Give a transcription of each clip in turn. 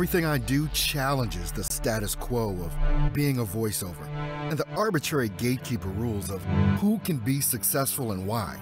Everything I do challenges the status quo of being a voiceover and the arbitrary gatekeeper rules of who can be successful and why.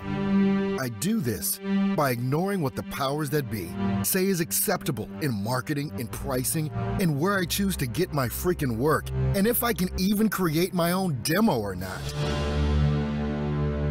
I do this by ignoring what the powers that be say is acceptable in marketing, in pricing, and where I choose to get my freaking work, and if I can even create my own demo or not.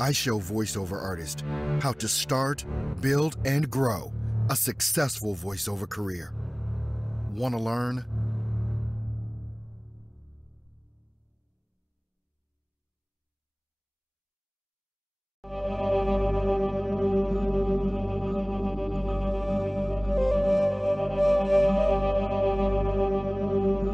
I show voiceover artists how to start, build, and grow a successful voiceover career. Want to learn?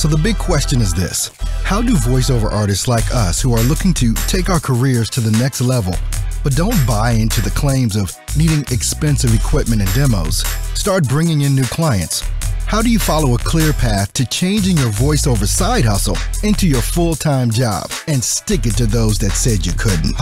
So the big question is this: how do voiceover artists like us who are looking to take our careers to the next level, but don't buy into the claims of needing expensive equipment and demos, start bringing in new clients? How do you follow a clear path to changing your voiceover side hustle into your full-time job and stick it to those that said you couldn't?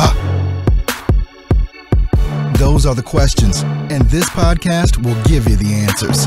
Those are the questions, and this podcast will give you the answers.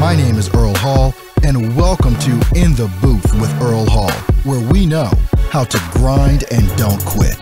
My name is Earl Hall, and welcome to In the Booth with Earl Hall, where we know how to grind and don't quit.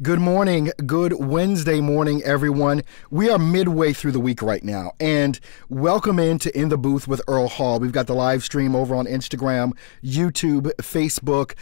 Good morning, good Wednesday morning, everyone. We are midway through the week right now, and welcome into In the Booth with Earl Hall. We've got the live stream over on Instagram, YouTube, Facebook,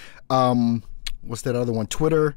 what's that other one, Twitter,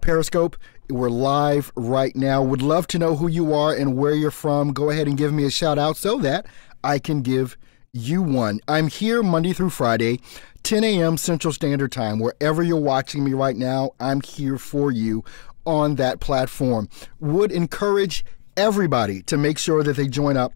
Periscope. We're live right now. Would love to know who you are and where you're from. Go ahead and give me a shout out so that I can give you one. I'm here Monday through Friday, 10 a.m. Central Standard Time. Wherever you're watching me right now, I'm here for you on that platform. Would encourage everybody to make sure that they join up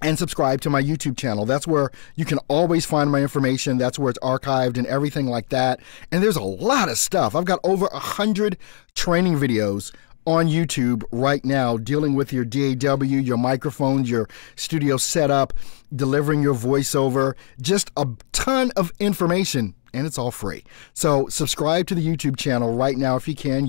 and subscribe to my YouTube channel. That's where you can always find my information. That's where it's archived and everything like that. And there's a lot of stuff. I've got over 100 training videos on YouTube right now dealing with your DAW, your microphones, your studio setup, delivering your voiceover, just a ton of information, and it's all free. So subscribe to the YouTube channel right now if you can,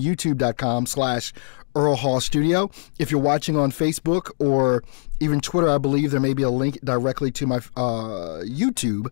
youtube.com/Earl Hall Studio. If you're watching on Facebook or even Twitter, I believe there may be a link directly to my YouTube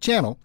channel,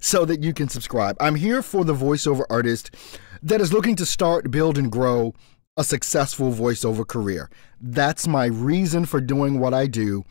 so that you can subscribe. I'm here for the voiceover artist that is looking to start, build, and grow a successful voiceover career. That's my reason for doing what I do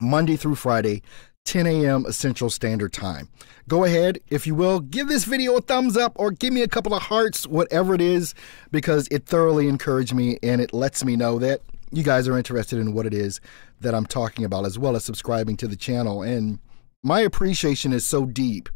Monday through Friday, 10 a.m. Central Standard Time. Go ahead, if you will, give this video a thumbs up or give me a couple of hearts, whatever it is, because it thoroughly encouraged me and it lets me know that you guys are interested in what it is that I'm talking about, as well as subscribing to the channel. And my appreciation is so deep.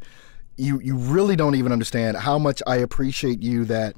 You really don't even understand how much I appreciate you that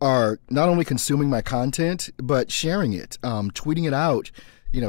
are not only consuming my content, but sharing it, tweeting it out,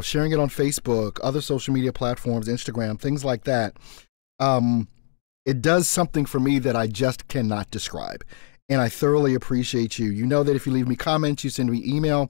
sharing it on Facebook, other social media platforms, Instagram, things like that. It does something for me that I just cannot describe. And I thoroughly appreciate you. You know that if you leave me comments, you send me email,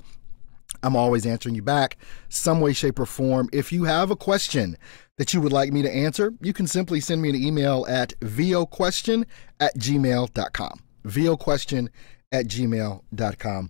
I'm always answering you back some way, shape, or form. If you have a question that you would like me to answer, you can simply send me an email at voquestion@gmail.com. voquestion@gmail.com.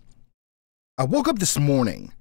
I woke up this morning,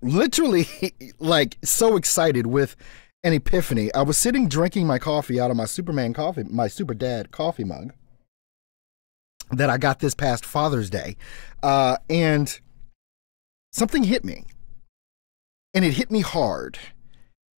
literally like so excited with an epiphany. I was sitting drinking my coffee out of my Superman coffee, my Super Dad coffee mug that I got this past Father's Day, and something hit me, and it hit me hard.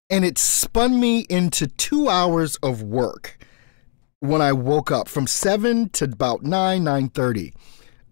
And it spun me into 2 hours of work when I woke up from 7 to about 9:30.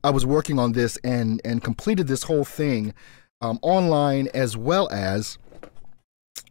I was working on this and completed this whole thing online, as well as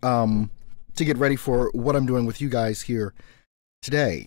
to get ready for what I'm doing with you guys here today.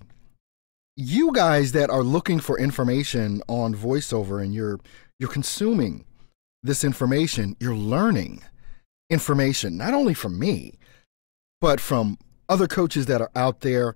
You guys that are looking for information on voiceover, and you're consuming this information, you're learning information, not only from me, but from other coaches that are out there,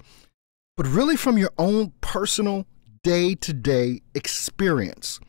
but really from your own personal day-to-day experience.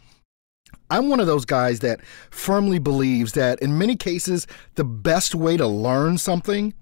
I'm one of those guys that firmly believes that in many cases, the best way to learn something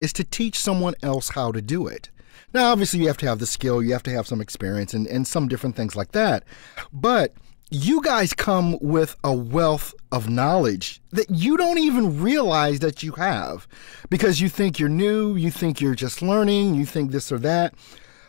is to teach someone else how to do it. Now, obviously, you have to have the skill, you have to have some experience and some different things like that. But you guys come with a wealth of knowledge that you don't even realize that you have, because you think you're new, you think you're just learning, you think this or that.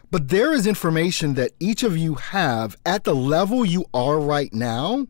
But there is information that each of you have at the level you are right now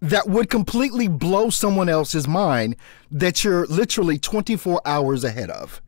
that would completely blow someone else's mind that you're literally 24 hours ahead of.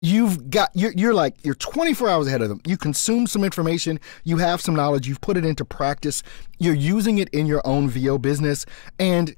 You're 24 hours ahead of them. You consume some information, you have some knowledge, you've put it into practice, you're using it in your own VO business, and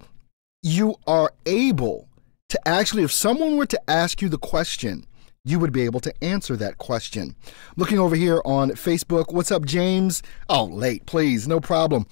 you are able to actually, if someone were to ask you the question, you would be able to answer that question. Looking over here on Facebook, what's up, James? Oh, late, please, no problem.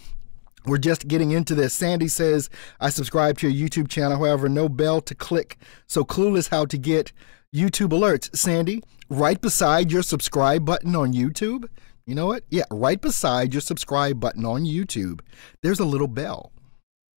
We're just getting into this. Sandy says, I subscribe to your YouTube channel, however, no bell to click. So clueless how to get YouTube alerts. Sandy, right beside your subscribe button on YouTube, you know what? Yeah, right beside your subscribe button on YouTube, there's a little bell.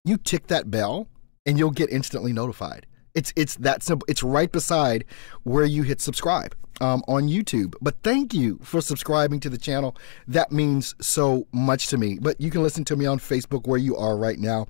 You tick that bell and you'll get instantly notified. It's that simple. It's right beside where you hit subscribe on YouTube. But thank you for subscribing to the channel. That means so much to me. But you can listen to me on Facebook where you are right now,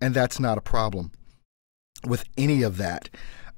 and that's not a problem with any of that.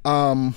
The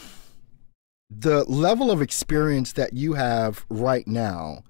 level of experience that you have right now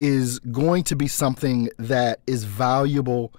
is going to be something that is valuable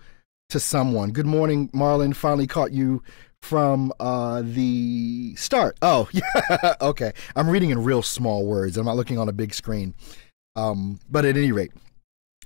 to someone. Good morning, Marlon. Finally caught you from the start. Oh, yeah. Okay. I'm reading in real small words. I'm not looking on a big screen. But at any rate,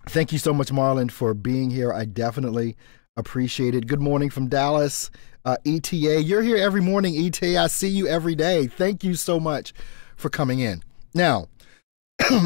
thank you so much, Marlon, for being here. I definitely appreciate it. Good morning from Dallas. ETA, you're here every morning, ETA. I see you every day. Thank you so much for coming in. Now,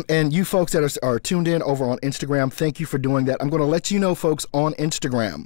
and you folks that are tuned in over on Instagram, thank you for doing that. I'm going to let you know, folks, on Instagram,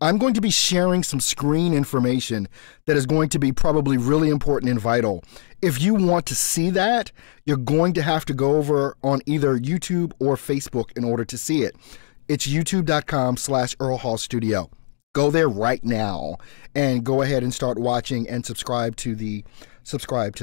I'm going to be sharing some screen information that is going to be probably really important and vital. If you want to see that, you're going to have to go over on either YouTube or Facebook in order to see it. It's youtube.com/Earl Hall Studio. Go there right now and go ahead and start watching and subscribe to the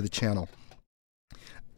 channel.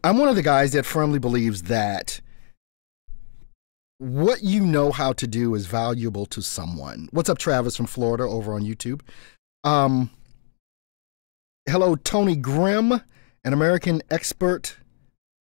I'm one of the guys that firmly believes that what you know how to do is valuable to someone. What's up, Travis from Florida over on YouTube? Hello, Tony Grimm, an American expatriate,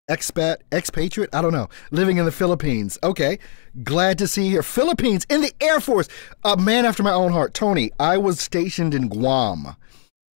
I don't know, living in the Philippines. Okay, glad to see you here. Philippines, in the Air Force. A man after my own heart. Tony, I was stationed in Guam.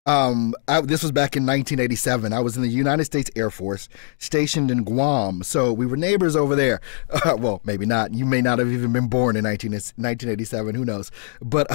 This was back in 1987. I was in the United States Air Force, stationed in Guam. So we were neighbors over there. Well, maybe not. You may not have even been born in 1987. Who knows? But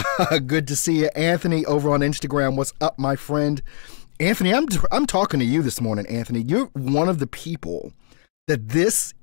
good to see you. Anthony over on Instagram. What's up, my friend? Anthony, I'm talking to you this morning, Anthony. You're one of the people that this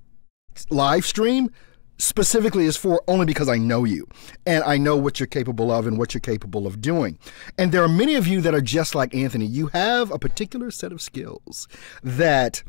live stream specifically is for, only because I know you and I know what you're capable of and what you're capable of doing. And there are many of you that are just like Anthony. You have a particular set of skills that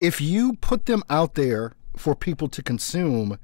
if you put them out there for people to consume,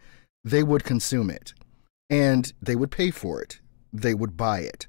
they would consume it and they would pay for it. They would buy it.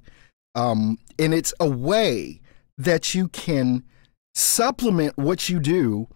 And it's a way that you can supplement what you do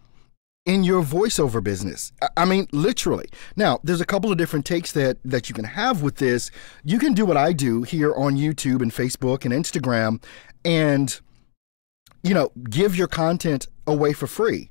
in your voiceover business. I mean, literally. Now, there's a couple of different takes that you can have with this. You can do what I do here on YouTube and Facebook and Instagram and, you know, give your content away for free,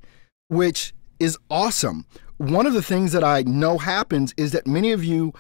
which is awesome. One of the things that I know happens is that many of you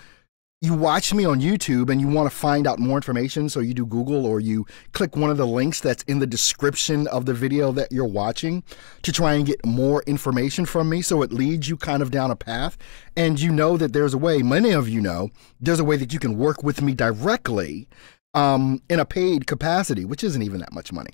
watch me on YouTube and you want to find out more information, so you do Google or you click one of the links that's in the description of the video that you're watching to try and get more information from me, so it leads you kind of down a path. And you know that there's a way, many of you know, there's a way that you can work with me directly in a paid capacity, which isn't even that much money.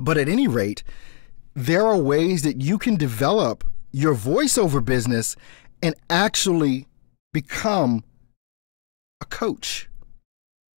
But at any rate, there are ways that you can develop your voiceover business and actually become a coach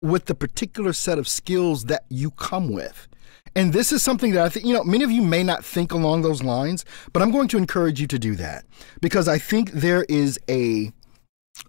with the particular set of skills that you come with. And this is something that I think, you know, many of you may not think along those lines, but I'm going to encourage you to do that, because I think there is a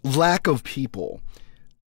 lack of people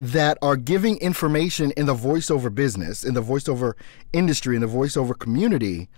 that are giving information in the voiceover business, in the voiceover industry, in the voiceover community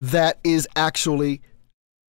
that is actually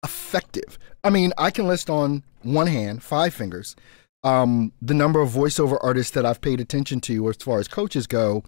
effective. I mean, I can list on one hand, 5 fingers, the number of voiceover artists that I've paid attention to as far as coaches go,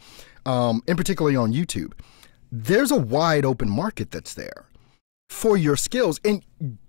and particularly on YouTube. There's a wide open market that's there for your skills. And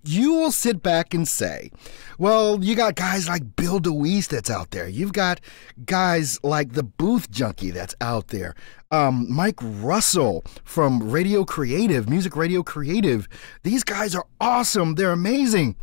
you will sit back and say, well, you got guys like Bill DeWeese that's out there. You've got guys like the Booth Junkie that's out there. Mike Russell from Radio Creative, Music Radio Creative. These guys are awesome. They're amazing.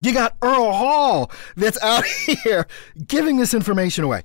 You got Earl Hall that's out here giving this information away.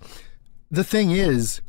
The thing is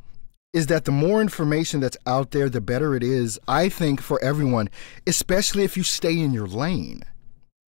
that the more information that's out there, the better it is, I think, for everyone, especially if you stay in your lane.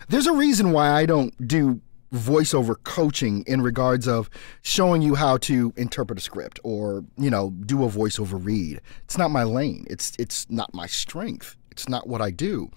There's a reason why I don't do voiceover coaching in regards of showing you how to interpret a script or, do a voiceover read. It's not my lane. It's not my strength. It's not what I do.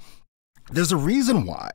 There's a reason why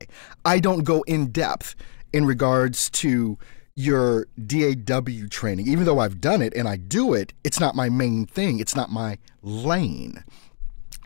I don't go in depth in regards to your DAW training. Even though I've done it and I do it, it's not my main thing. It's not my lane.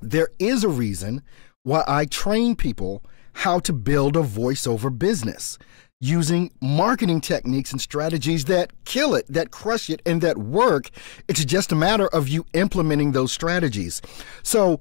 There is a reason why I train people how to build a voiceover business using marketing techniques and strategies that kill it, that crush it, and that work. It's just a matter of you implementing those strategies. So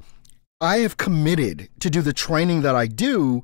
I have committed to do the training that I do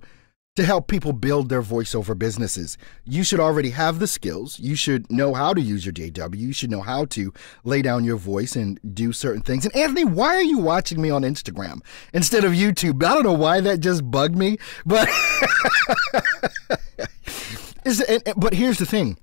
to help people build their voiceover businesses. You should already have the skills. You should know how to use your DAW. You should know how to lay down your voice and do certain things. And Anthony, why are you watching me on Instagram instead of YouTube? I don't know why that just bugged me, but but here's the thing.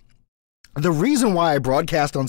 The reason why I broadcast on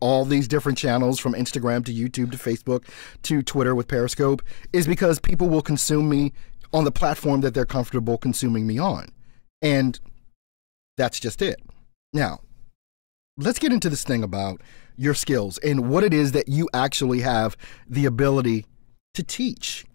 all these different channels, from Instagram to YouTube to Facebook to Twitter with Periscope, is because people will consume me on the platform that they're comfortable consuming me on. And that's just it. Now, let's get into this thing about your skills and what it is that you actually have the ability to teach.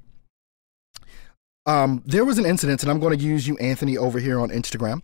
There was an incident, and I'm going to use you, Anthony, over here on Instagram,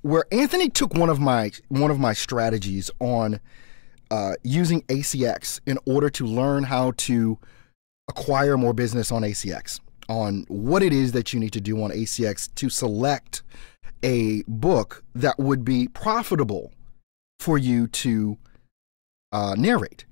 where Anthony took one of my strategies on using ACX in order to learn how to acquire more business on ACX, on what it is that you need to do on ACX to select a book that would be profitable for you to narrate,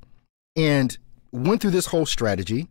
and went through this whole strategy.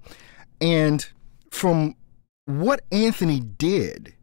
And from what Anthony did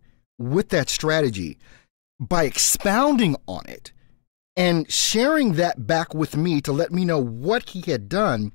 with that strategy, by expounding on it and sharing that back with me to let me know what he had done,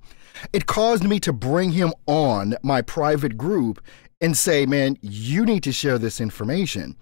it caused me to bring him on my private group and say, man, you need to share this information.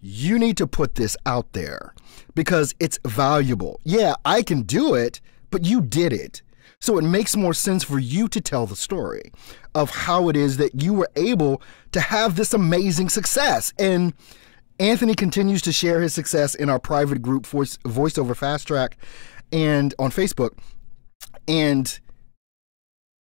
You need to put this out there because it's valuable. Yeah, I can do it, but you did it. So it makes more sense for you to tell the story of how it is that you were able to have this amazing success. And Anthony continues to share his success in our private group, Voiceover Fast Track, and on Facebook. And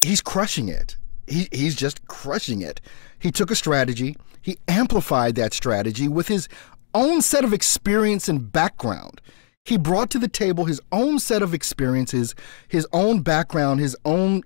he's crushing it. He's just crushing it. He took a strategy. He amplified that strategy with his own set of experience and background. He brought to the table his own set of experiences, his own background, his own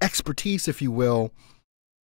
expertise, if you will,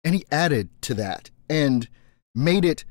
and he added to that and made it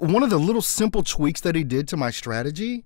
one of the little simple tweaks that he did to my strategy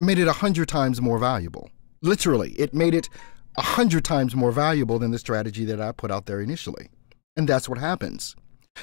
made it 100 times more valuable. Literally, it made it 100 times more valuable than the strategy that I put out there initially. And that's what happens.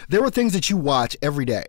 There are things that you watch every day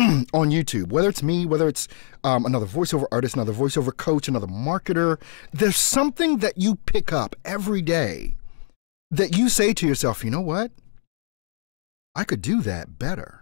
on YouTube, whether it's me, whether it's another voiceover artist, another voiceover coach, another marketer. There's something that you pick up every day that you say to yourself, you know what? I could do that better.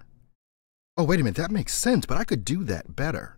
Oh, wait a minute, that makes sense, but I could do that better.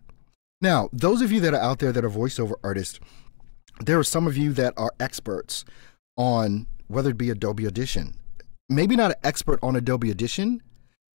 Now, those of you that are out there that are voiceover artists, there are some of you that are experts on whether it be Adobe Audition. Maybe not an expert on Adobe Audition,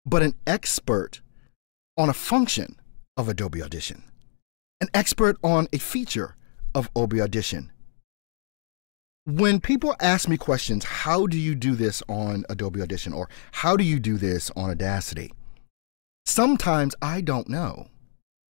but an expert on a function of Adobe Audition. An expert on a feature of Adobe Audition. When people ask me questions, how do you do this on Adobe Audition? Or how do you do this on Audacity? Sometimes I don't know.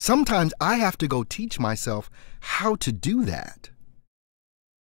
Sometimes I have to go teach myself how to do that.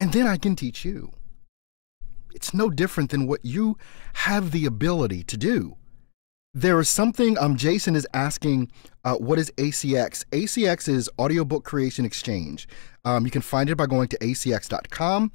And then I can teach you. It's no different than what you have the ability to do. There is something, Jason is asking, what is ACX? ACX is Audiobook Creation Exchange. You can find it by going to acx.com.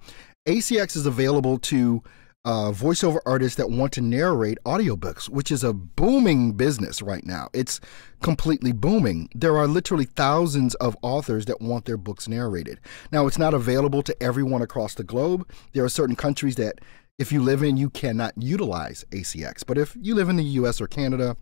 ACX is available to voiceover artists that want to narrate audiobooks, which is a booming business right now. It's completely booming. There are literally thousands of authors that want their books narrated. Now, it's not available to everyone across the globe. There are certain countries that if you live in, you cannot utilize ACX. But if you live in the US or Canada,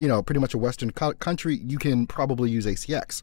pretty much a Western country, you can probably use ACX.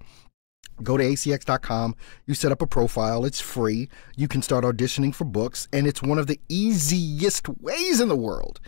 Go to acx.com, you set up a profile, it's free, you can start auditioning for books, and it's one of the easiest ways in the world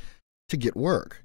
to get work.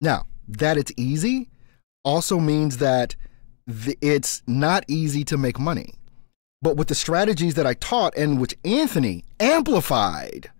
Now, that it's easy also means that it's not easy to make money. But with the strategies that I taught and which Anthony amplified,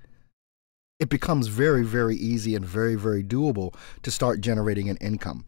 it becomes very, very easy and very, very doable to start generating an income.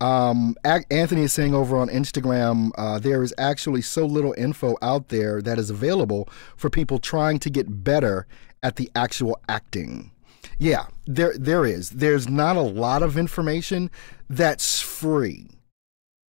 Anthony is saying over on Instagram, there is actually so little info out there that is available for people trying to get better at the actual acting. Yeah, there is. There's not a lot of information that's free.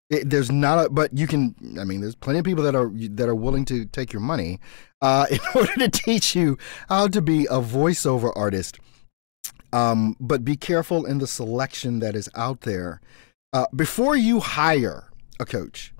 There's not, but you can. I mean, there's plenty of people that are willing to take your money in order to teach you how to be a voiceover artist. But be careful in the selection that is out there. Before you hire a coach,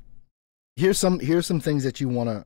here's some things that you want to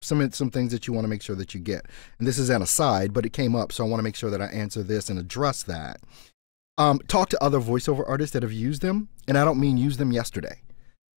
some things that you want to make sure that you get. And this is an aside, but it came up, so I want to make sure that I answer this and address that. Talk to other voiceover artists that have used them, and I don't mean use them yesterday.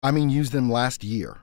I mean use them last year.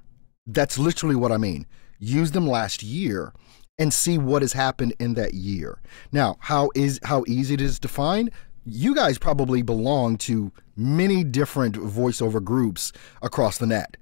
That's literally what I mean. Use them last year and see what has happened in that year. Now, how easy it is to find? You guys probably belong to many different voiceover groups across the net.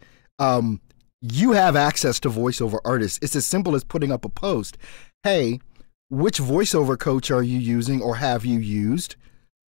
You have access to voiceover artists. It's as simple as putting up a post. Hey, which voiceover coach are you using or have you used?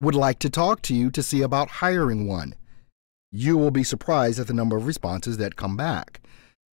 Would like to talk to you to see about hiring one. You will be surprised at the number of responses that come back.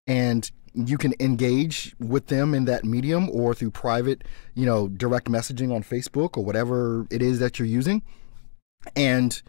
And you can engage with them in that medium or through private, direct messaging on Facebook or whatever it is that you're using, and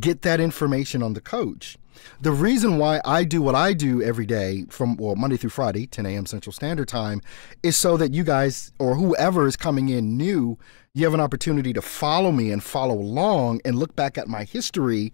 get that information on the coach. The reason why I do what I do every day from Monday through Friday, 10 a.m. Central Standard Time, is so that you guys or whoever is coming in new, you have an opportunity to follow me and follow along and look back at my history,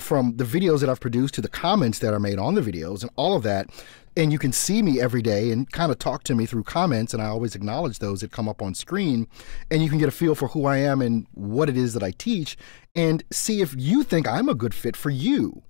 from the videos that I've produced to the comments that are made on the videos and all of that. And you can see me every day and kind of talk to me through comments, and I always acknowledge those that come up on screen, and you can get a feel for who I am and what it is that I teach and see if you think I'm a good fit for you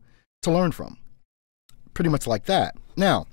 to learn from. Pretty much like that. Now,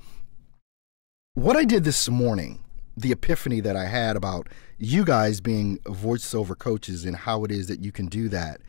what I did this morning, the epiphany that I had about you guys being voiceover coaches and how it is that you can do that,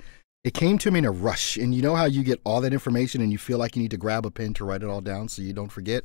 it came to me in a rush. And you know how you get all that information and you feel like you need to grab a pen to write it all down so you don't forget?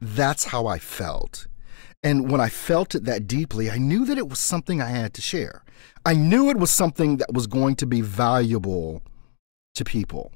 That's how I felt. And when I felt it that deeply, I knew that it was something I had to share. I knew it was something that was going to be valuable to people.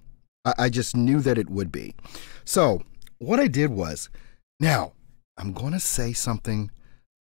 I just knew that it would be. So what I did was, now I'm going to say something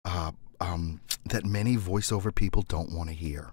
that many voiceover people don't want to hear.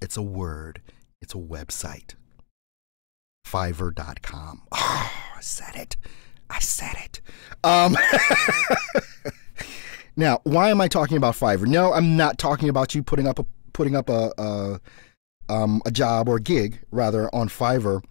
It's a word. It's a website. Fiverr.com. Oh, I said it. Now, why am I talking about Fiverr? No, I'm not talking about you putting up a job or gig rather on Fiverr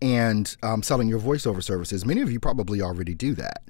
and selling your voiceover services. Many of you probably already do that.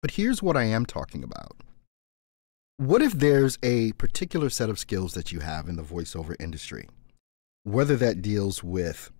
But here's what I am talking about. What if there's a particular set of skills that you have in the voiceover industry? Whether that deals with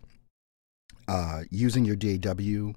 using your DAW,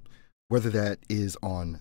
whether that is on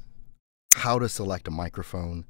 how to select a microphone,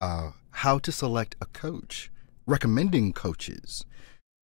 how to select a coach, recommending coaches,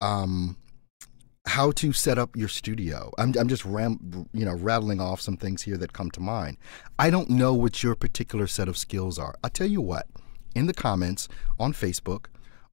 how to set up your studio. I'm just rattling off some things here that come to mind. I don't know what your particular set of skills are. I'll tell you what, in the comments on Facebook,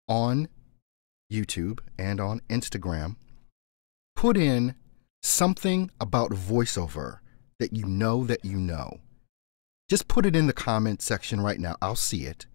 on YouTube, and on Instagram, put in something about voiceover that you know that you know. Just put it in the comment section right now. I'll see it.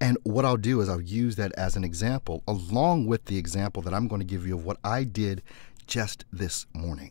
And what I'll do is I'll use that as an example, along with the example that I'm going to give you of what I did just this morning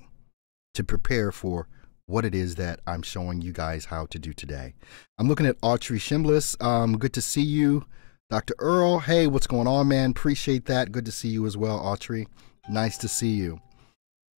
to prepare for what it is that I'm showing you guys how to do today. I'm looking at Autry Shimbliss. Good to see you. Dr. Earl, hey, what's going on, man? Appreciate that. Good to see you as well, Autry. Nice to see you.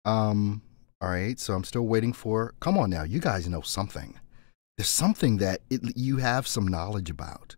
All right, so I'm still waiting for, come on now, you guys know something. There's something that you have some knowledge about.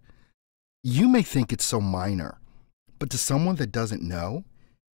You may think it's so minor, but to someone that doesn't know,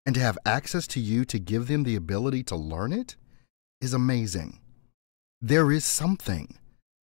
and to have access to you to give them the ability to learn it is amazing. There is something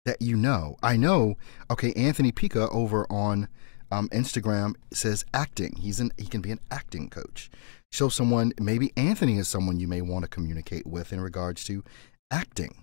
that you know. I know, okay, Anthony Pica over on Instagram says acting. He can be an acting coach. Show someone, maybe Anthony is someone you may want to communicate with in regards to acting.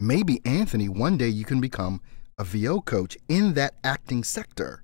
Maybe, Anthony, one day you can become a VO coach in that acting sector,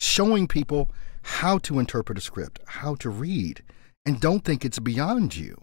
showing people how to interpret a script, how to read, and don't think it's beyond you.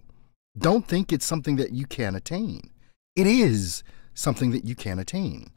Don't think it's something that you can't attain. It is something that you can attain.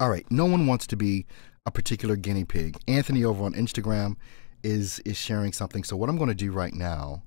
All right, no one wants to be a particular guinea pig. Anthony over on Instagram is sharing something. So what I'm going to do right now,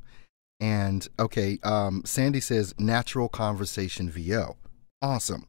and okay, Sandy says natural conversation VO. Awesome.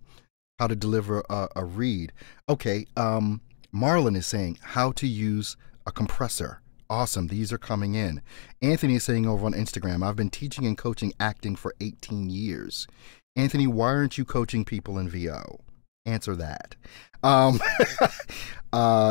How to deliver a read. Okay, Marlon is saying how to use a compressor. Awesome. These are coming in. Anthony is saying over on Instagram, I've been teaching and coaching acting for 18 years. Anthony, why aren't you coaching people in VO? Answer that.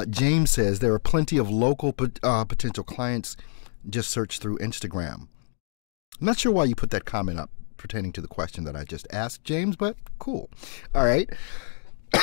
James says there are plenty of local potential clients. Just search through Instagram. I'm not sure why you put that comment up pertaining to the question that I just asked, James, but cool. All right.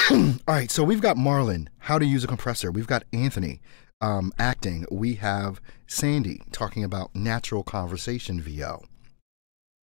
All right, so we've got Marlon, how to use a compressor. We've got Anthony, acting. We have Sandy talking about natural conversation VO.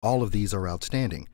All of these are outstanding.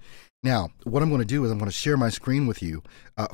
Now, what I'm going to do is I'm going to share my screen with you.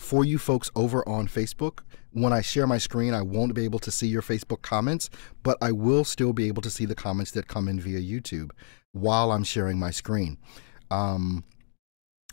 For you folks over on Facebook, when I share my screen, I won't be able to see your Facebook comments, but I will still be able to see the comments that come in via YouTube while I'm sharing my screen.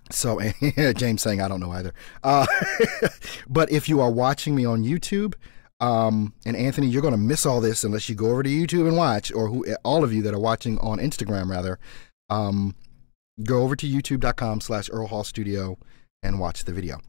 So James saying I don't know either. But if you are watching me on YouTube, and Anthony, you're going to miss all this unless you go over to YouTube and watch, or all of you that are watching on Instagram rather, go over to youtube.com/Earl Hall Studio and watch the video.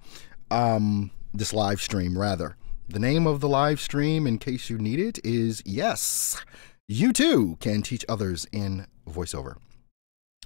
This live stream rather. The name of the live stream, in case you need it, is Yes, You Too Can Teach Others in VoiceOver.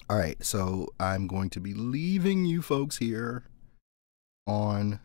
All right, so I'm going to be leaving you folks here on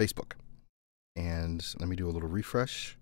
Facebook. And let me do a little refresh.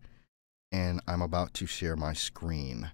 And I'm about to share my screen.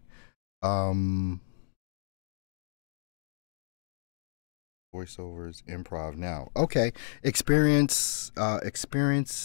Voiceovers, improv now. Okay, experience, improv,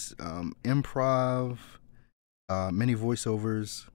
many voiceovers.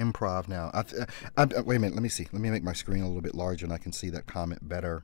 Improv now. Wait a minute. Let me see. Let me make my screen a little bit larger and I can see that comment better.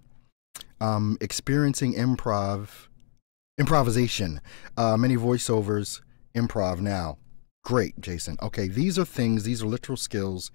Experiencing improvisation. Many voiceovers. Improv now. Great, Jason. Okay, these are things. These are literal skills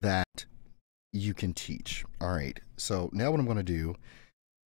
that you can teach. All right. So now what I'm going to do is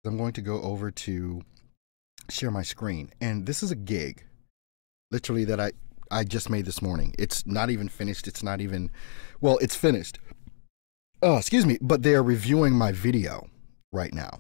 I'm going to go over to share my screen, and this is a gig, literally that I just made this morning. It's not even finished. It's not even, well, it's finished. Oh, excuse me. But they're reviewing my video right now,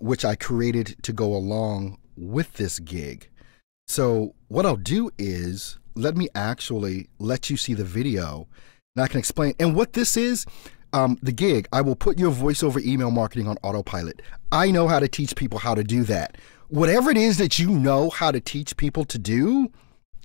which I created to go along with this gig. So what I'll do is let me actually let you see the video and I can explain. And what this is, the gig, I will put your voiceover email marketing on autopilot. I know how to teach people how to do that. Whatever it is that you know how to teach people to do,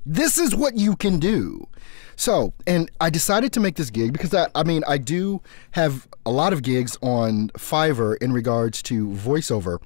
this is what you can do. So, and I decided to make this gig because I do have a lot of gigs on Fiverr in regards to voiceover,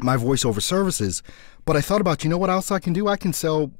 my voiceover services. But I thought about, you know what else I can do? I can sell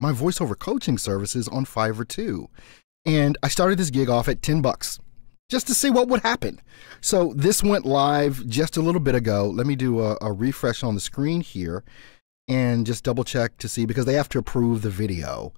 my voiceover coaching services on Fiverr too. And I started this gig off at $10 just to see what would happen. So this went live just a little bit ago. Let me do a refresh on the screen here and just double check to see, because they have to approve the video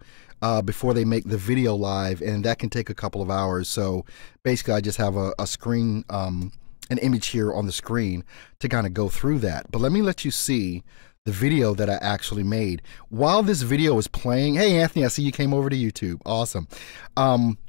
before they make the video live, and that can take a couple of hours. So basically I just have a screen, an image here on the screen to kind of go through that. But let me let you see the video that I actually made. While this video is playing, hey Anthony, I see you came over to YouTube. Awesome.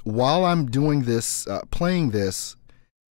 While I'm doing this, playing this,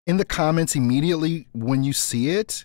in the comments immediately when you see it,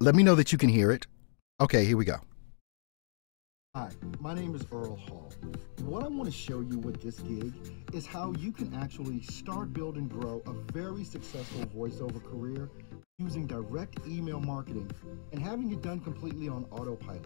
let me know that you can hear it. Okay, here we go. Hi, my name is Earl Hall. What I want to show you with this gig is how you can actually start, build, and grow a very successful voiceover career using direct email marketing and having it done completely on autopilot.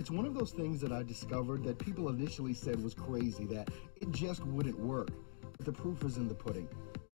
It's one of those things that I discovered that people initially said was crazy, that it just wouldn't work. But the proof is in the pudding.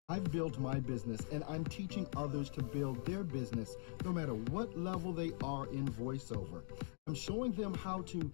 I've built my business and I'm teaching others to build their business no matter what level they are in voiceover. I'm showing them how to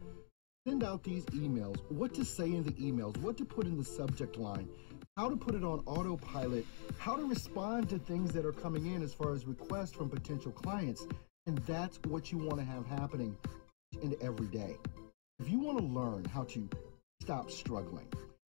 send out these emails, what to say in the emails, what to put in the subject line, how to put it on autopilot, how to respond to things that are coming in as far as requests from potential clients. And that's what you want to have happening in every day. If you want to learn how to stop struggling,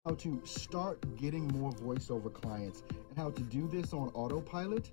how to start getting more voiceover clients, and how to do this on autopilot,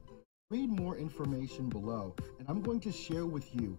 read more information below. And I'm going to share with you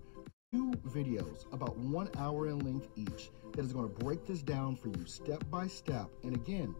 2 videos about 1 hour in length each that is going to break this down for you step by step. And again,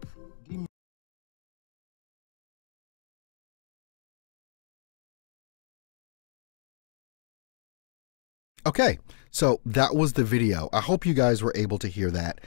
okay, so that was the video. I hope you guys were able to hear that.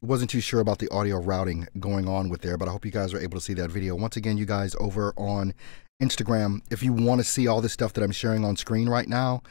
Wasn't too sure about the audio routing going on with there, but I hope you guys are able to see that video. Once again, you guys over on Instagram, if you want to see all this stuff that I'm sharing on screen right now,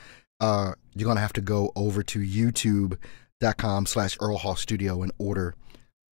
you're going to have to go over to youtube.com/Earl Hall Studio in order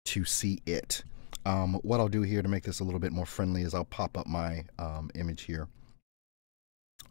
to see it. What I'll do here to make this a little bit more friendly is I'll pop up my image here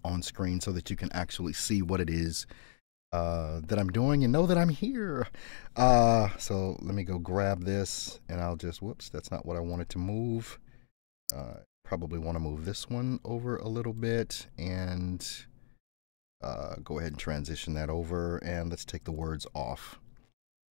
on screen so that you can actually see what it is that I'm doing and know that I'm here. So let me go grab this and I'll just, whoops, that's not what I wanted to move. Probably want to move this one over a little bit and go ahead and transition that over, and let's take the words off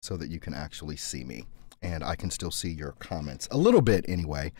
so that you can actually see me. And I can still see your comments a little bit anyway,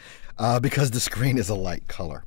because the screen is a light color.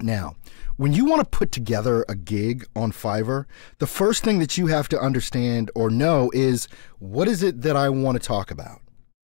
Now, when you want to put together a gig on Fiverr, the first thing that you have to understand or know is, what is it that I want to talk about?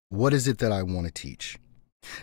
What is it that I want to teach?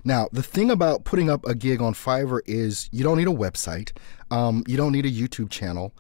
Now, the thing about putting up a gig on Fiverr is you don't need a website. You don't need a YouTube channel.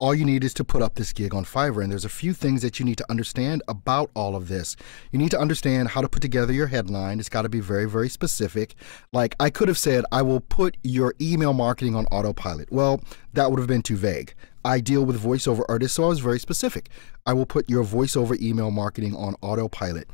All you need is to put up this gig on Fiverr, and there's a few things that you need to understand about all of this. You need to understand how to put together your headline. It's got to be very, very specific. Like, I could have said, I will put your email marketing on autopilot. Well, that would have been too vague. I deal with voiceover artists, so I was very specific. I will put your voiceover email marketing on autopilot.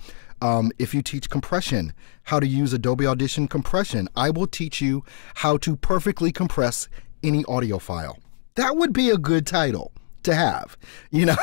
If you teach compression, how to use Adobe Audition compression, I will teach you how to perfectly compress any audio file. That would be a good title to have. You know,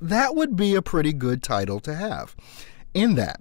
that would be a pretty good title to have in that.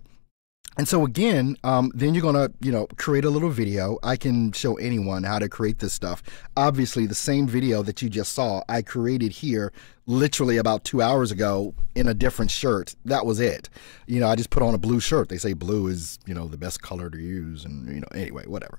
And so again, then you're going to, create a little video. I can show anyone how to create this stuff. Obviously, the same video that you just saw, I created here literally about 2 hours ago in a different shirt. That was it. I just put on a blue shirt. They say blue is, the best color to use. And, anyway, whatever.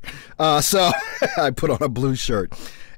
So I put on a blue shirt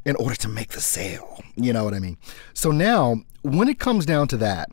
in order to make the sale. You know what I mean? So now, when it comes down to that,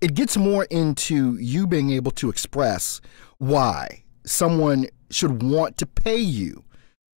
it gets more into you being able to express why someone should want to pay you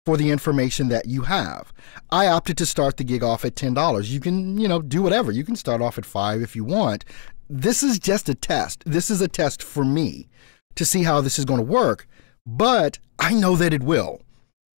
for the information that you have. I opted to start the gig off at $10. You can, do whatever. You can start off at $5 if you want. This is just a test. This is a test for me to see how this is going to work, but I know that it will.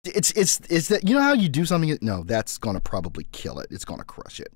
It's that, how you do something, no, that's going to probably kill it. It's going to crush it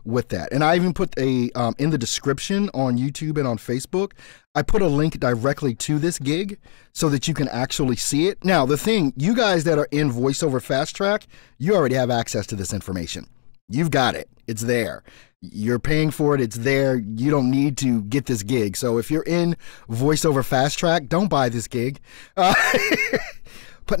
with that. And I even put a, in the description on YouTube and on Facebook, I put a link directly to this gig so that you can actually see it. Now, the thing, you guys that are in VoiceOver Fast Track, you already have access to this information. You've got it. It's there. You're paying for it. It's there. You don't need to get this gig. So if you're in VoiceOver Fast Track, don't buy this gig. But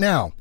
now,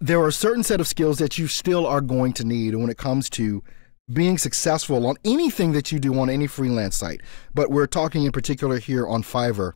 there are a certain set of skills that you still are going to need when it comes to being successful on anything that you do on any freelance site. But we're talking in particular here on Fiverr.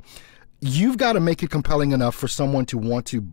You've got to make it compelling enough for someone to want to,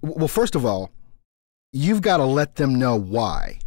well, first of all, you've got to let them know why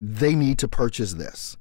they need to purchase this.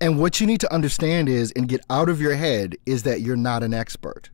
And what you need to understand is, and get out of your head, is that you're not an expert.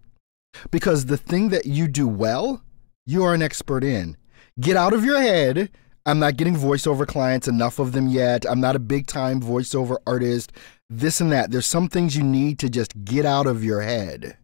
Because the thing that you do well, you are an expert in. Get out of your head. I'm not getting voiceover clients, enough of them yet. I'm not a big-time voiceover artist, this and that. There's some things you need to just get out of your head.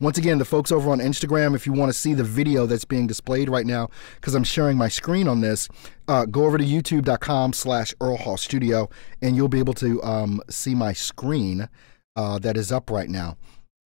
Once again, the folks over on Instagram, if you want to see the video that's being displayed right now, because I'm sharing my screen on this, go over to youtube.com/Earl Hall Studio, and you'll be able to see my screen that is up right now.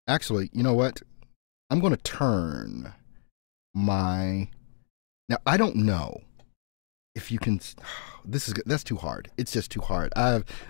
Actually, you know what? I'm going to turn my... Now, I don't know if you can, that's too hard. It's just too hard.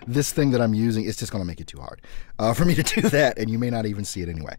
This thing that I'm using, it's just going to make it too hard for me to do that, and you may not even see it anyway.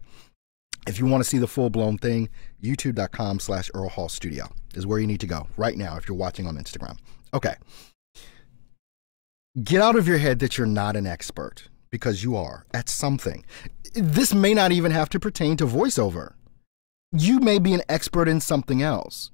If you want to see the full-blown thing, youtube.com/Earl Hall Studio is where you need to go right now if you're watching on Instagram. Okay. Get out of your head that you're not an expert, because you are at something. This may not even have to pertain to voiceover. You may be an expert in something else.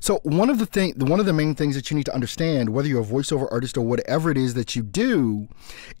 So one of the main things that you need to understand, whether you're a voiceover artist or whatever it is that you do,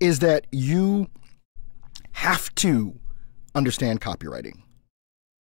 is that you have to understand copywriting.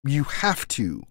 You have to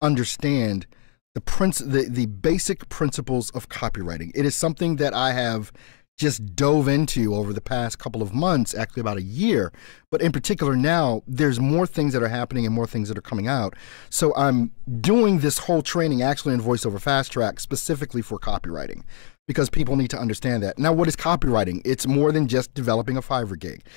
understand the basic principles of copywriting. It is something that I have just dove into over the past couple of months, actually about a year. But in particular now, there's more things that are happening and more things that are coming out. So I'm doing this whole training actually in VoiceOver Fast Track specifically for copywriting, because people need to understand that. Now, what is copywriting? It's more than just developing a Fiverr gig.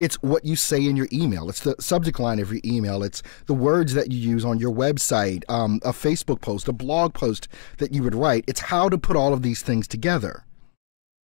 It's what you say in your email. It's the subject line of your email. It's the words that you use on your website, a Facebook post, a blog post that you would write. It's how to put all of these things together.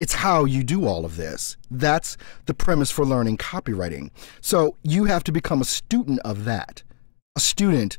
It's how you do all of this. That's the premise for learning copywriting. So you have to become a student of that, a student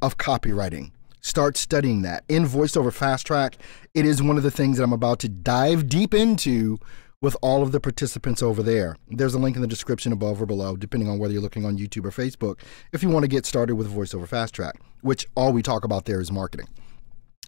of copywriting. Start studying that. In VoiceOver Fast Track, it is one of the things that I'm about to dive deep into with all of the participants over there. There's a link in the description above or below, depending on whether you're looking on YouTube or Facebook, if you want to get started with VoiceOver Fast Track, which all we talk about there is marketing.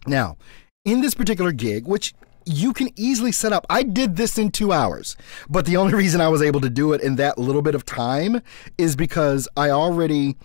Now, in this particular gig, which you can easily set up. I did this in 2 hours, but the only reason I was able to do it in that little bit of time is because I already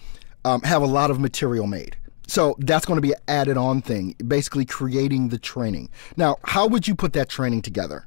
have a lot of material made. So that's going to be an added on thing, basically creating the training. Now, how would you put that training together?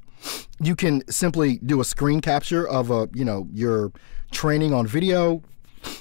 You can simply do a screen capture of your training on video,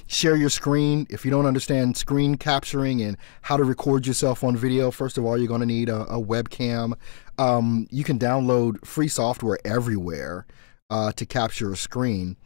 share your screen. If you don't understand screen capturing and how to record yourself on video, first of all, you're going to need a webcam. You can download free software everywhere to capture a screen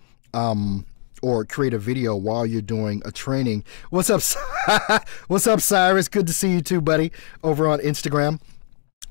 or create a video while you're doing a training. What's up, what's up, Cyrus? Good to see you too, buddy, over on Instagram.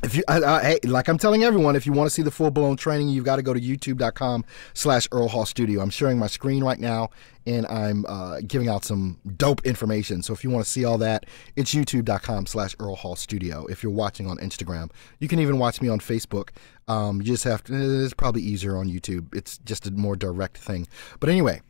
If you, hey, like I'm telling everyone, if you want to see the full-blown training, you've got to go to youtube.com/Earl Hall Studio. I'm sharing my screen right now, and I'm giving out some dope information. So if you want to see all that, it's youtube.com/Earl Hall Studio. If you're watching on Instagram, you can even watch me on Facebook. You just have to, it's probably easier on YouTube. It's just a more direct thing. But anyway,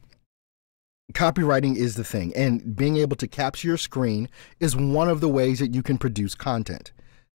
copywriting is the thing, and being able to capture your screen is one of the ways that you can produce content.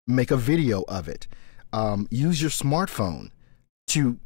Make a video of it. Use your smartphone to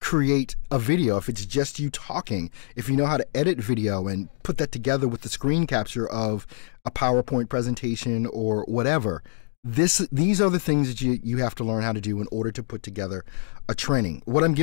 create a video. If it's just you talking, if you know how to edit video and put that together with the screen capture of a PowerPoint presentation or whatever, these are the things that you have to learn how to do in order to put together a training. What I'm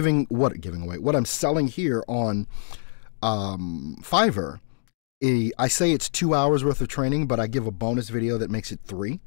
selling here on Fiverr, I say it's 2 hours worth of training, but I give a bonus video that makes it 3.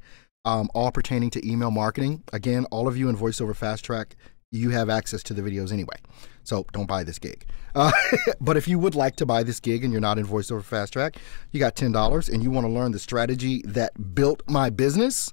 All pertaining to email marketing. Again, all of you in VoiceOver Fast Track, you have access to the videos anyway, so don't buy this gig. But if you would like to buy this gig and you're not in VoiceOver Fast Track, you got $10 and you want to learn the strategy that built my business,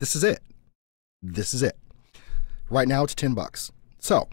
this is it. This is it. Right now it's $10. So,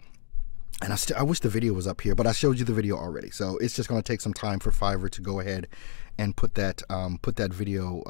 and I wish the video was up here, but I showed you the video already. So it's just going to take some time for Fiverr to go ahead and put that video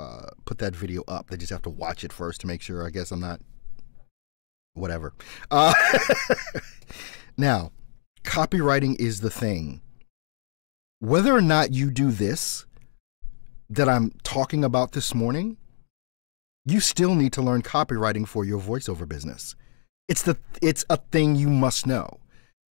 up. They just have to watch it first to make sure. I guess I'm not whatever. Now, copywriting is the thing. Whether or not you do this that I'm talking about this morning, you still need to learn copywriting for your voiceover business. It's a thing you must know.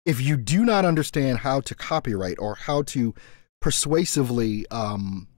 If you do not understand how to copyright or how to persuasively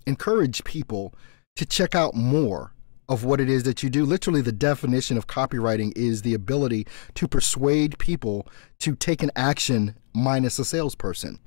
encourage people to check out more of what it is that you do. Literally, the definition of copywriting is the ability to persuade people to take an action minus a salesperson.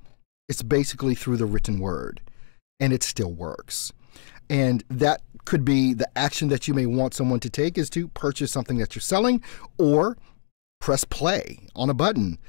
It's basically through the written word, and it still works. And that could be the action that you may want someone to take is to purchase something that you're selling, or press play on a button,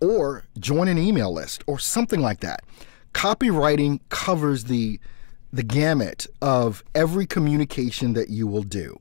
or join an email list or something like that. Copywriting covers the gamut of every communication that you will do.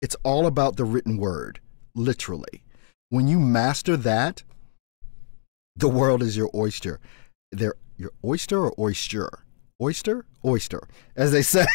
It's all about the written word, literally. When you master that, the world is your oyster. Your oyster or oyster? Oyster? Oyster, as they say.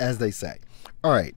As they say. All right.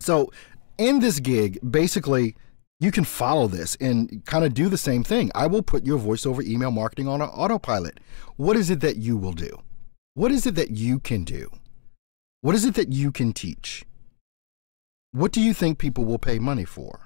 So in this gig, basically, you can follow this and kind of do the same thing. I will put your voiceover email marketing on an autopilot. What is it that you will do? What is it that you can do? What is it that you can teach? What do you think people will pay money for?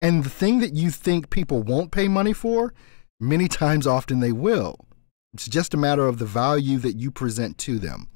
And the thing that you think people won't pay money for, many times often they will. It's just a matter of the value that you present to them.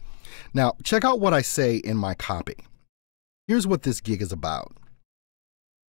Now, check out what I say in my copy. Here's what this gig is about.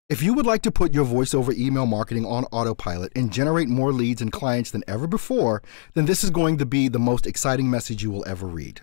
If you would like to put your voiceover email marketing on autopilot and generate more leads and clients than ever before, then this is going to be the most exciting message you will ever read.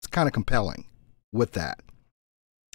It's kind of compelling with that.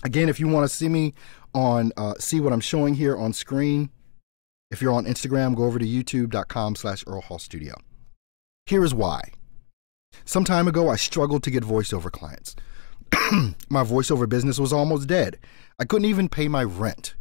Again, if you want to see me on, see what I'm showing here on screen, if you're on Instagram, go over to youtube.com/EarlHallStudio. Here is why. Some time ago, I struggled to get voiceover clients. My voiceover business was almost dead. I couldn't even pay my rent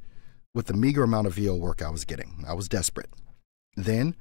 with the meager amount of VO work I was getting. I was desperate. Then,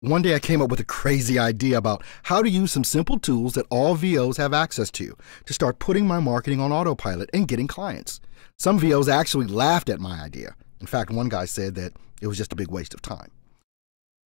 one day I came up with a crazy idea about how to use some simple tools that all VOs have access to start putting my marketing on autopilot and getting clients. Some VOs actually laughed at my idea. In fact, one guy said that it was just a big waste of time.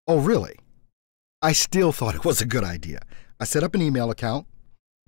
Oh, really? I still thought it was a good idea. I set up an email account,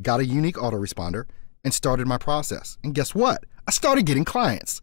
got a unique autoresponder, and started my process. And guess what? I started getting clients.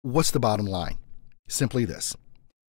What's the bottom line? Simply this.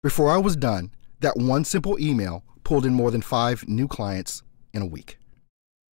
Before I was done, that one simple email pulled in more than 5 new clients in a week.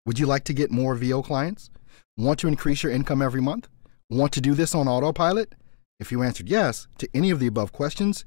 Would you like to get more VO clients? Want to increase your income every month? Want to do this on autopilot? If you answered yes to any of the above questions,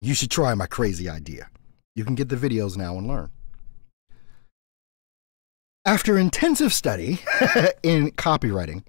you should try my crazy idea. You can get the videos now and learn. After intensive study in copywriting,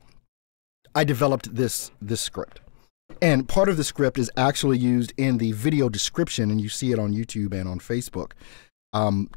I developed this script. And part of the script is actually used in the video description, and you see it on YouTube and on Facebook,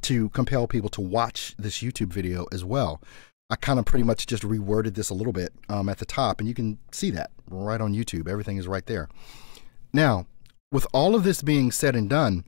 to compel people to watch this YouTube video as well. I kind of pretty much just reworded this a little bit at the top, and you can see that right on YouTube. Everything is right there. Now, with all of this being said and done,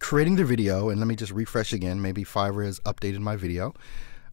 creating the video, and let me just refresh again, maybe Fiverr has updated my video.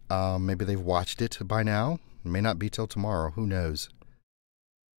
Maybe they've watched it by now. It may not be till tomorrow. Who knows?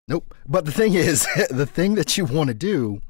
Nope. But the thing is, the thing that you want to do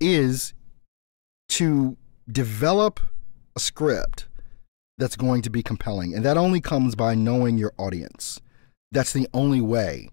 is to develop a script that's going to be compelling. And that only comes by knowing your audience. That's the only way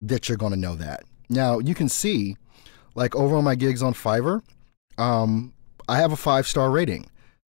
that you're going to know that. Now, you can see, like over on my gigs on Fiverr, I have a 5-star rating.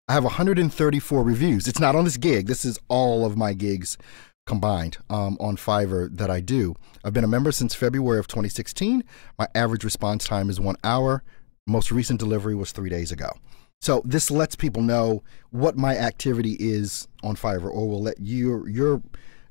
I have 134 reviews. It's not on this gig. This is all of my gigs combined on Fiverr that I do. I've been a member since February of 2016. My average response time is 1 hour. Most recent delivery was 3 days ago. So this lets people know what my activity is on Fiverr, or will let your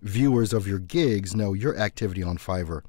viewers of your gigs know your activity on Fiverr.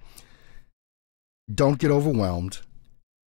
Don't get overwhelmed.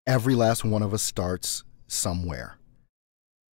Every last one of us starts somewhere.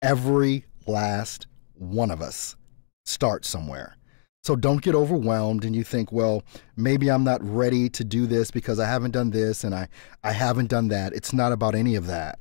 Every last one of us starts somewhere. So don't get overwhelmed and you think, well, maybe I'm not ready to do this because I haven't done this and I haven't done that. It's not about any of that.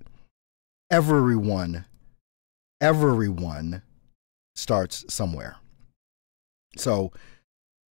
Everyone starts somewhere. So,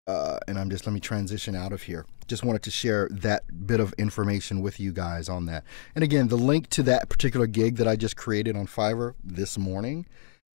and let me transition out of here. Just wanted to share that bit of information with you guys on that. And again, the link to that particular gig that I just created on Fiverr this morning,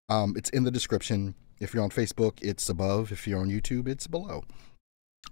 it's in the description. If you're on Facebook, it's above. If you're on YouTube, it's below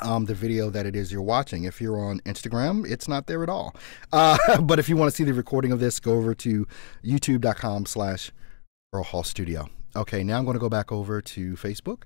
the video that it is you're watching. If you're on Instagram, it's not there at all. But if you want to see the recording of this, go over to youtube.com/EarlHallStudio. Okay, now I'm going to go back over to Facebook,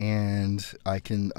and I can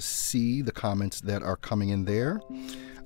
see the comments that are coming in there.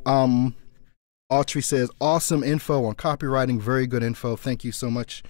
Autry says, awesome info on copywriting. Very good info. Thank you so much,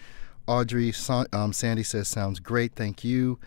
Audrey. Sandy says, sounds great. Thank you.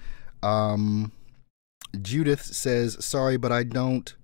Judith says, sorry, but I don't,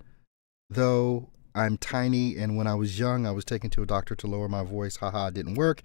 though I'm tiny, and when I was young, I was taken to a doctor to lower my voice. Haha, it didn't work.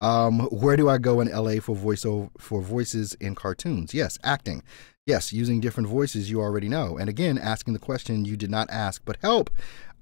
Where do I go in LA for voices in cartoons? Yes, acting. Yes, using different voices you already know. And again, asking the question you did not ask, but help.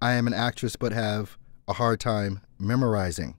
I am an actress, but have a hard time memorizing.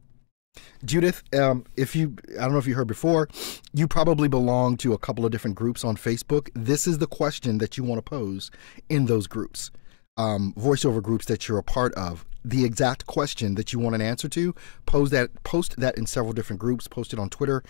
Judith, I don't know if you heard before, you probably belong to a couple of different groups on Facebook. This is the question that you want to pose in those groups, voiceover groups that you're a part of. the exact question that you want an answer to, post that in several different groups, post it on Twitter,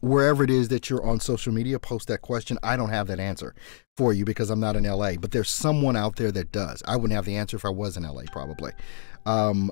wherever it is that you're on social media, post that question. I don't have that answer for you because I'm not in LA, but there's someone out there that does. I wouldn't have the answer if I was in LA, probably.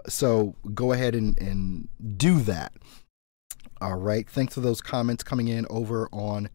So go ahead and do that. All right. Thanks for those comments coming in over on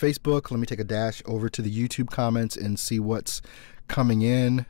Facebook. Let me take a dash over to the YouTube comments and see what's coming in.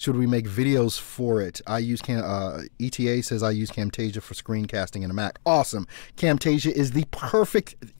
Should we make videos for it? I use ETA says I use Camtasia for screencasting in a Mac. Awesome. Camtasia is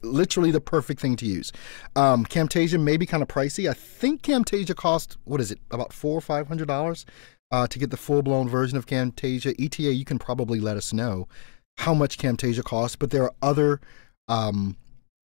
literally the perfect thing to use. Camtasia may be kind of pricey. I think Camtasia costs, what is it, about $400 or $500 to get the full-blown version of Camtasia. ETA, you can probably let us know how much Camtasia costs, but there are other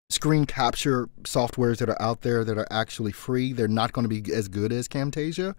screen capture softwares that are out there that are actually free. They're not going to be as good as Camtasia.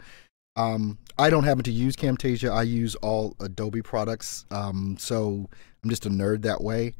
I don't happen to use Camtasia. I use all Adobe products, so I'm just a nerd that way.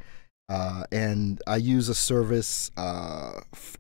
And I use a service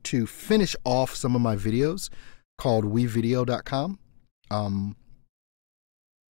to finish off some of my videos called wevideo.com.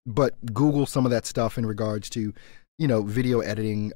But Google some of that stuff in regards to, video editing,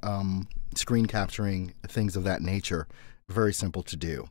screen capturing, things of that nature. Very simple to do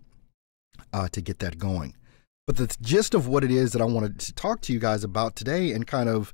to get that going. But the gist of what it is that I wanted to talk to you guys about today and kind of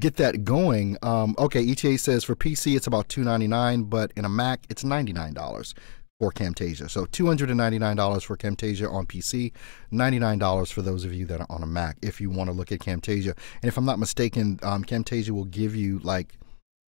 get that going. Okay, ETA says for PC it's about $299, but in a Mac it's $99 for Camtasia. So $299 for Camtasia on PC, $99 for those of you that are on a Mac if you want to look at Camtasia. And if I'm not mistaken, Camtasia will give you, like,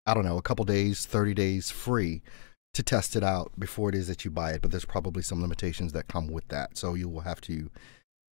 I don't know, a couple days, 30 days free to test it out before it is that you buy it. But there's probably some limitations that come with that. So you will have to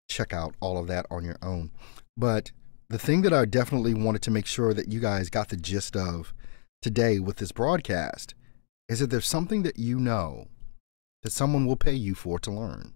check out all of that on your own. But the thing that I definitely wanted to make sure that you guys got the gist of today with this broadcast is that there's something that that someone will pay you for to learn.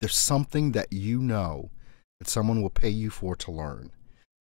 There's something that that someone will pay you for to learn.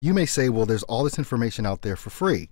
You may say, well, there's all this information out there for free.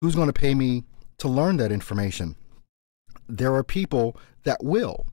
Who's going to pay me to learn that information? There are people that will.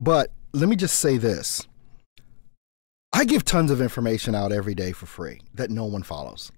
But let me just say this. I give tons of information out every day for free that no one follows.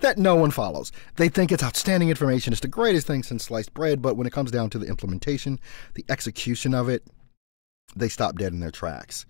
That no one follows. They think it's outstanding information. It's the greatest thing since sliced bread. But when it comes down to the implementation, the execution of it, they stop dead in their tracks.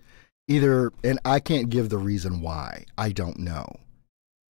And I can't give the reason why. I don't know.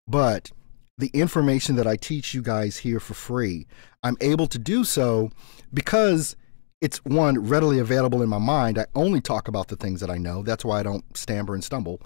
But the information that I teach you guys here for free, I'm able to do so because it's, one, readily available in my mind. I only talk about the things that I know. That's why I don't stammer and stumble.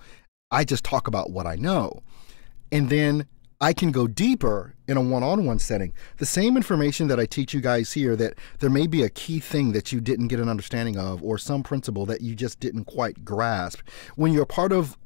I just talk about what I know. And then I can go deeper in a one-on-one setting. The same information that I teach you guys here, that there may be a key thing that you didn't get an understanding of, or some principle that you just didn't quite grasp. When you're part of,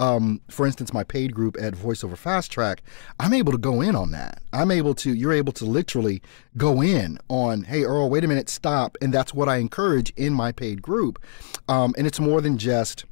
for instance, my paid group at VoiceOver Fast Track, I'm able to go in on that. You're able to literally go in on, hey, Earl, wait a minute, stop. And that's what I encourage in my paid group. And it's more than just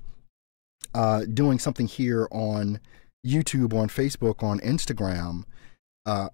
doing something here on YouTube, on Facebook, on Instagram.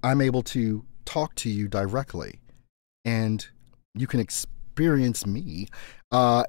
I'm able to talk to you directly, and you can experience me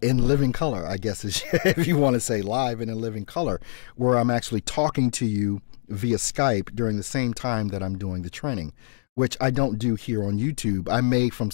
in living color, I guess, if you want to say live and in living color, where I'm actually talking to you via Skype during the same time that I'm doing the training, which I don't do here on YouTube. I may from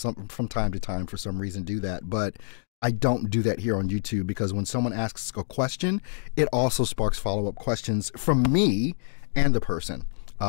time to time for some reason do that, but I don't do that here on YouTube, because when someone asks a question, it also sparks follow-up questions from me and the person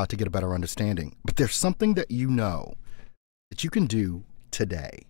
to get a better understanding. But there's something that that you can do today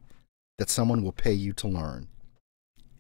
that someone will pay you to learn.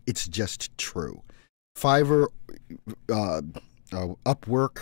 It's just true. Fiverr, Upwork,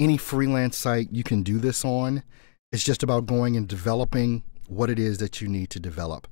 any freelance site you can do this on. It's just about going and developing what it is that you need to develop.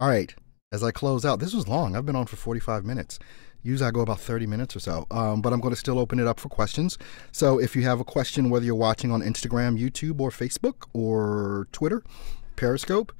All right. As I close out, this was long. I've been on for 45 minutes. Usually I go about 30 minutes or so, but I'm going to still open it up for questions. So if you have a question, whether you're watching on Instagram, YouTube, or Facebook, or Twitter, Periscope,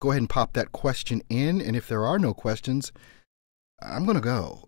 go ahead and pop that question in. And if there are no questions, I'm going to go.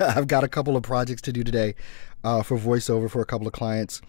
I've got a couple of projects to do today for VoiceOver for a couple of clients.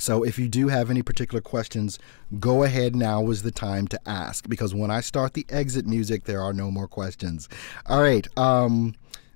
So if you do have any particular questions, go ahead. Now is the time to ask, because when I start the exit music, there are no more questions. All right.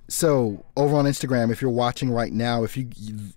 So over on Instagram, if you're watching right now, if you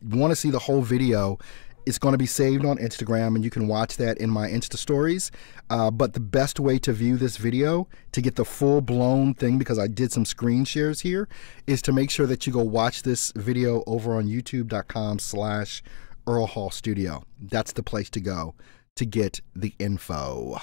want to see the whole video, It's going to be saved on Instagram, and you can watch that in my Insta stories. But the best way to view this video, to get the full-blown thing, because I did some screen shares here, is to make sure that you go watch this video over on youtube.com/Earl Hall Studio. That's the place to go to get the info.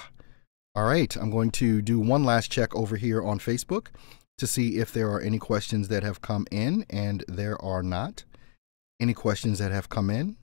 All right, I'm going to do one last check over here on Facebook to see if there are any questions that have come in, and there are not any questions that have come in.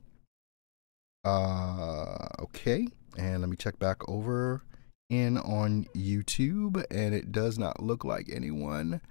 Okay, and let me check back over in on YouTube, and it does not look like anyone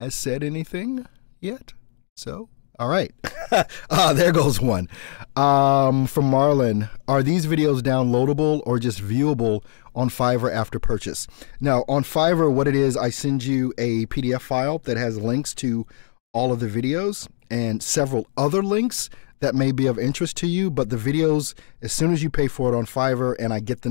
has said anything yet. So, all right. There goes one. From Marlon, are these videos downloadable or just viewable on Fiverr after purchase? Now, on Fiverr, what it is, I send you a PDF file that has links to all of the videos and several other links that may be of interest to you, but the videos, as soon as you pay for it on Fiverr and I get the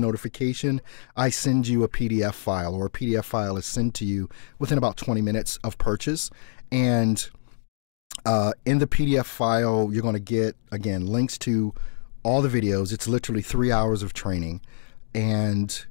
notification, I send you a PDF file, or a PDF file is sent to you within about 20 minutes of purchase. And in the PDF file, you're going to get, again, links to all the videos. It's literally 3 hours of training. And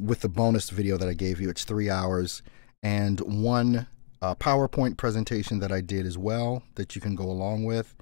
with the bonus video that I gave you, it's 3 hours, and one PowerPoint presentation that I did as well that you can go along with.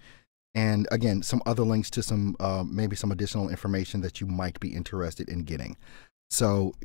And again, some other links to some maybe some additional information that you might be interested in getting. So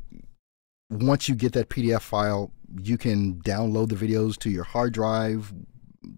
once you get that PDF file, you can download the videos to your hard drive,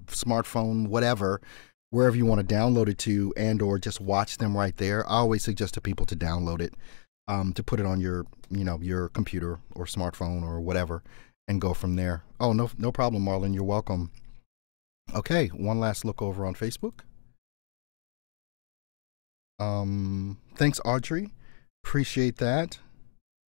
smartphone, whatever, wherever you want to download it to, and or just watch them right there. I always suggest to people to download it, to put it on your, your computer or smartphone or whatever, and go from there. Oh, no problem, Marlon. You're welcome. Okay, one last look over on Facebook. Thanks, Audrey. Appreciate that.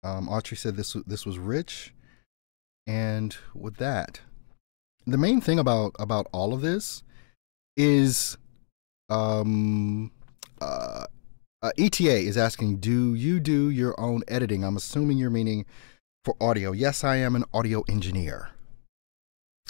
Audrey said this was rich. And with that, the main thing about all of this is ETA is asking, do you do your own editing? I'm assuming you're meaning for audio. Yes, I am an audio engineer.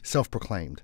Self-proclaimed.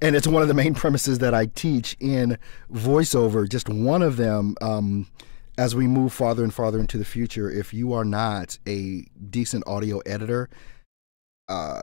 And it's one of the main premises that I teach in voiceover. Just one of them, as we move farther and farther into the future, if you are not a decent audio editor,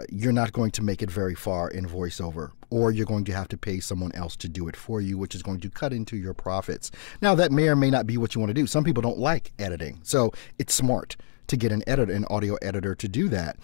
you're not going to make it very far in voiceover, or you're going to have to pay someone else to do it for you, which is going to cut into your profits. Now, that may or may not be what you want to do. Some people don't like editing, so it's smart to get an audio editor to do that.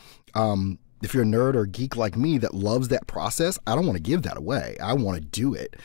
If you're a nerd or geek like me that loves that process, I don't want to give that away. I want to do it.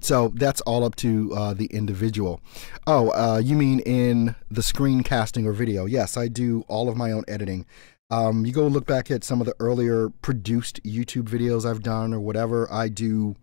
So that's all up to the individual. Oh, you mean in the screencasting or video? Yes, I do all of my own editing. You go look back at some of the earlier produced YouTube videos I've done or whatever. I do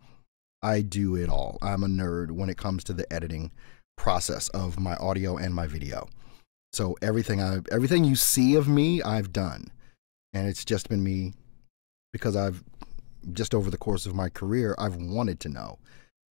it all. I'm a nerd when it comes to the editing process of my audio and my video. So everything you see of me, I've done. And it's just been me, because I've just over the course of my career, I've wanted to know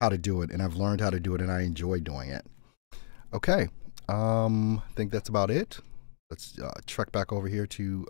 how to do it, and I've learned how to do it, and I enjoy doing it. Okay, I think that's about it. Let's trek back over here to,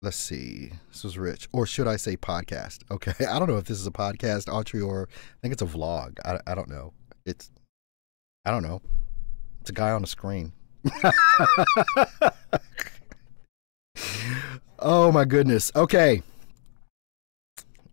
let's see, this was Rich, or should I say podcast? Okay, I don't know if this is a podcast, Audrey, or I think it's a vlog. I don't know. I don't know. It's a guy on a screen. Oh my goodness. Okay.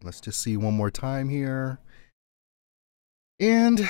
Let's just see one more time here. And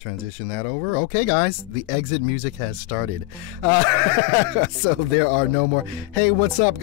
transition that over. Okay, guys, the exit music has started. So there are no more. Hey, what's up,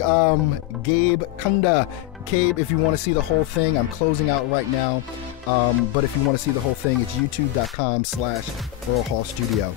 Gabe Kunda? Gabe, if you want to see the whole thing, I'm closing out right now. But if you want to see the whole thing, it's youtube.com/Earl Hall Studio.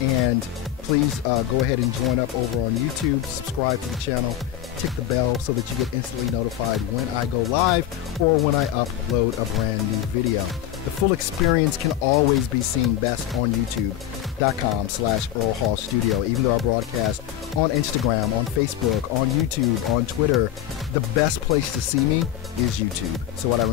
And please go ahead and join up over on YouTube, subscribe to the channel, tick the bell so that you get instantly notified when I go live or when I upload a brand new video. The full experience can always be seen best on youtube.com/Earl Hall Studio. Even though I broadcast on Instagram, on Facebook, on YouTube, on Twitter, the best place to see me is YouTube. So what I would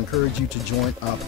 encourage you to join up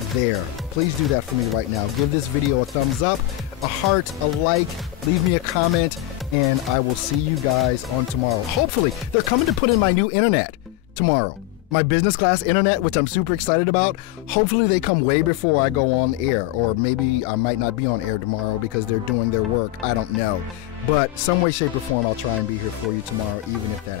there. Please do that for me right now. Give this video a thumbs up, a heart, a like, leave me a comment, and I will see you guys on tomorrow. Hopefully, they're coming to put in my new internet tomorrow. My business class internet, which I'm super excited about. Hopefully they come way before I go on air, or maybe I might not be on air tomorrow because they're doing their work. I don't know. But some way, shape, or form, I'll try and be here for you tomorrow, even if that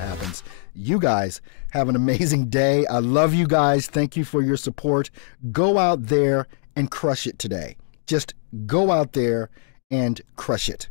happens. You guys have an amazing day. I love you guys. Thank you for your support. Go out there and crush it today. Just go out there and crush it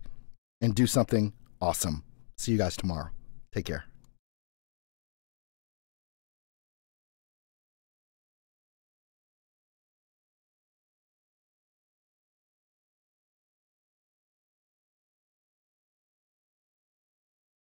and do something awesome. See you guys tomorrow. Take care.